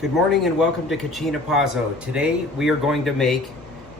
Good morning and welcome to Cucina Pazzo. Today we are going to make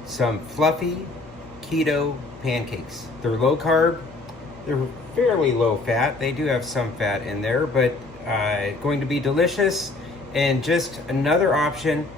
some fluffy keto pancakes. They're low carb, they're fairly low fat. They do have some fat in there, but going to be delicious and just another option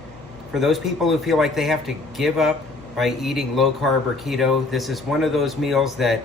for those people who feel like they have to give up by eating low carb or keto. This is one of those meals that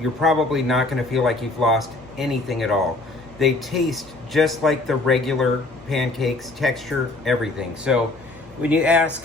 you're probably not going to feel like you've lost anything at all. They taste just like the regular pancakes, texture, everything. So when you ask,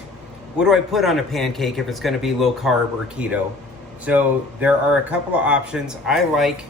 what do I put on a pancake if it's going to be low carb or keto? So there are a couple of options. I like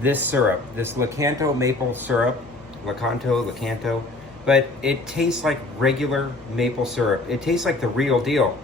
this syrup, this Lakanto maple syrup, Lakanto, but it tastes like regular maple syrup. It tastes like the real deal.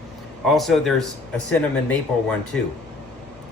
Also, there's a cinnamon maple one too.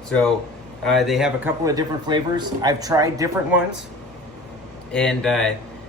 So they have a couple of different flavors. I've tried different ones, and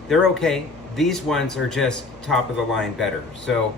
they're okay. These ones are just top of the line better. So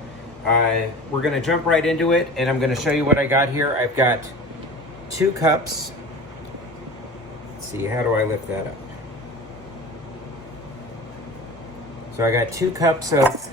we're gonna jump right into it, and I'm gonna show you what I got here. I've got 2 cups. Let's see, how do I lift that up? So I got 2 cups of,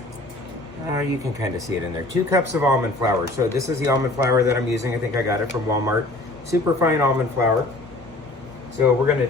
you can kind of see it in there, 2 cups of almond flour. So this is the almond flour that I'm using. I think I got it from Walmart. Super fine almond flour. So we're going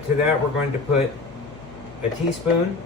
to put a teaspoon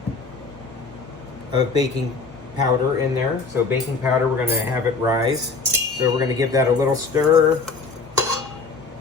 of baking powder in there. So baking powder, we're going to have it rise. So we're going to give that a little stir,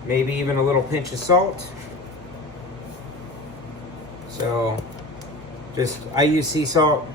maybe even a little pinch of salt. So I use sea salt.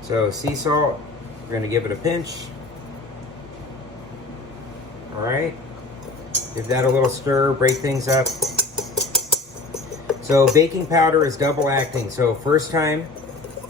So sea salt, we're going to give it a pinch. All right. Give that a little stir, break things up. So baking powder is double acting. So first time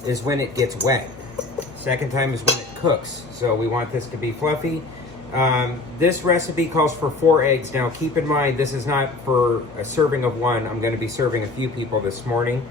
is when it gets wet. Second time is when it cooks. So we want this to be fluffy. This recipe calls for 4 eggs. Now keep in mind, this is not for a serving of 1. I'm going to be serving a few people this morning.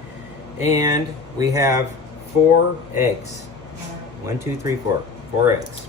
And we have 4 eggs. 1, 2, 3, 4. 4 eggs.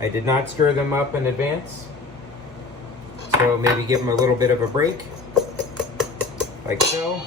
I did not stir them up in advance. So maybe give them a little bit of a break, like so.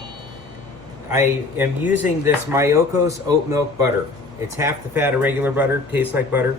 I am using this Myoko's oat milk butter. It's half the fat of regular butter, tastes like butter.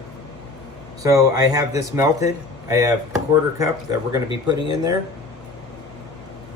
So I have this melted. I have a 1/4 cup that we're going to be putting in there,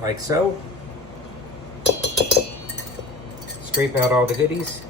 like so. Scrape out all the goodies.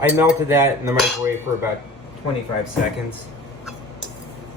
I melted that in the microwave for about 25 seconds.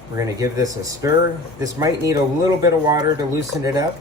We're going to give this a stir. This might need a little bit of water to loosen it up.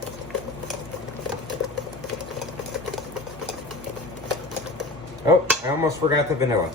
Oh, I almost forgot the vanilla.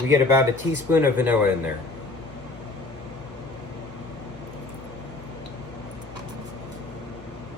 We get about a teaspoon of vanilla in there.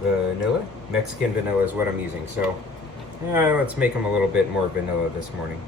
Vanilla? Mexican vanilla is what I'm using. So let's make them a little bit more vanilla this morning.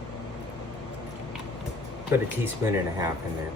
Put a teaspoon and a half in there.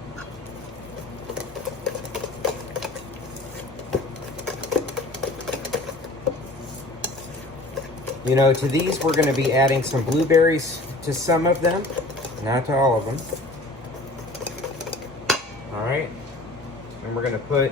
You know, to these we're going to be adding some blueberries to some of them, not to all of them. All right, and we're going to put,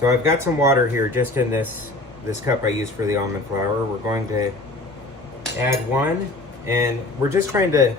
so I've got some water here just in this cup I used for the almond flour. We're going to add 1, and we're just trying to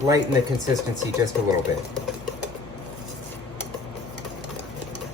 lighten the consistency just a little bit.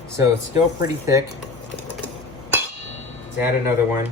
So it's still pretty thick. Let's add another 1.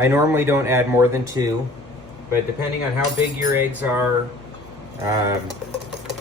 I normally don't add more than 2, but depending on how big your eggs are,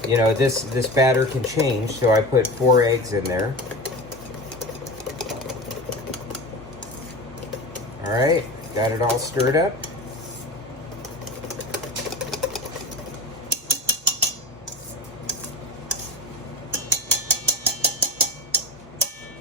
you know, this batter can change. So I put 4 eggs in there. All right, got it all stirred up.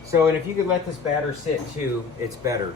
So, and if you could let this batter sit too, it's better.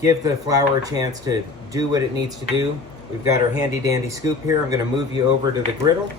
Give the flour a chance to do what it needs to do. We've got our handy dandy scoop here. I'm going to move you over to the griddle.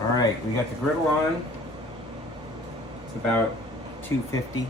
All right, we got the griddle on. It's about 250.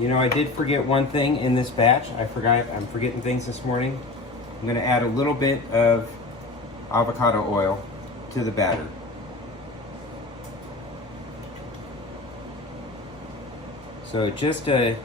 You know, I did forget one thing in this batch. I'm forgetting things this morning. I'm going to add a little bit of avocado oil to the batter. So just a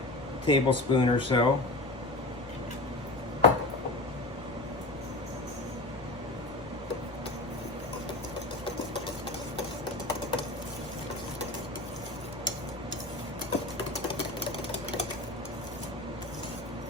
tablespoon or so.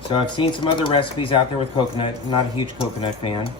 So I've seen some other recipes out there with coconut. I'm not a huge coconut fan.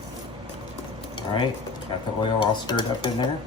All right, got the oil all stirred up in there.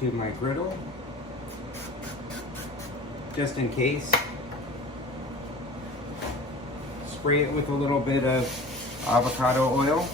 To my griddle, just in case. Spray it with a little bit of avocado oil.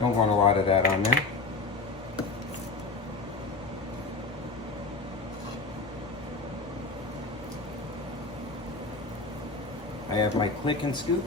Don't want a lot of that on there. I have my click and scoop.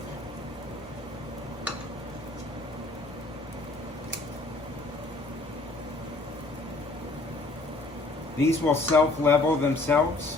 These will self-level themselves.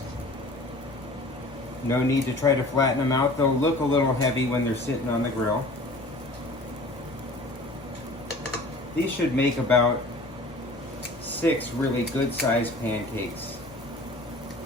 No need to try to flatten them out. They'll look a little heavy when they're sitting on the grill. These should make about 6 really good sized pancakes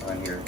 on here.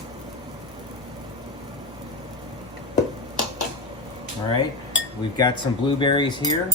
All right, we've got some blueberries here.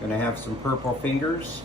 Gonna have some purple fingers.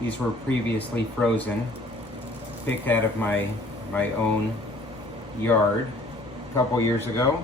These were previously frozen, picked out of my own yard a couple years ago.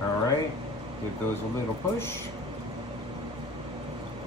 All right, give those a little push,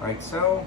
like so.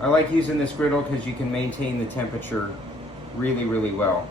I like using this griddle because you can maintain the temperature really, really well.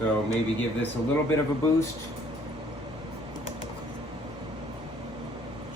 So maybe give this a little bit of a boost.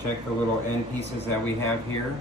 Check the little end pieces that we have here.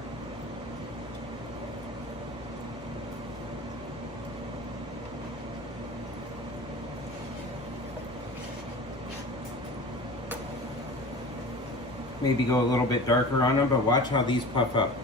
Maybe go a little bit darker on them, but watch how these puff up.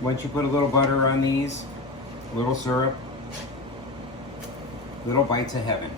Once you put a little butter on these, a little syrup, little bites of heaven.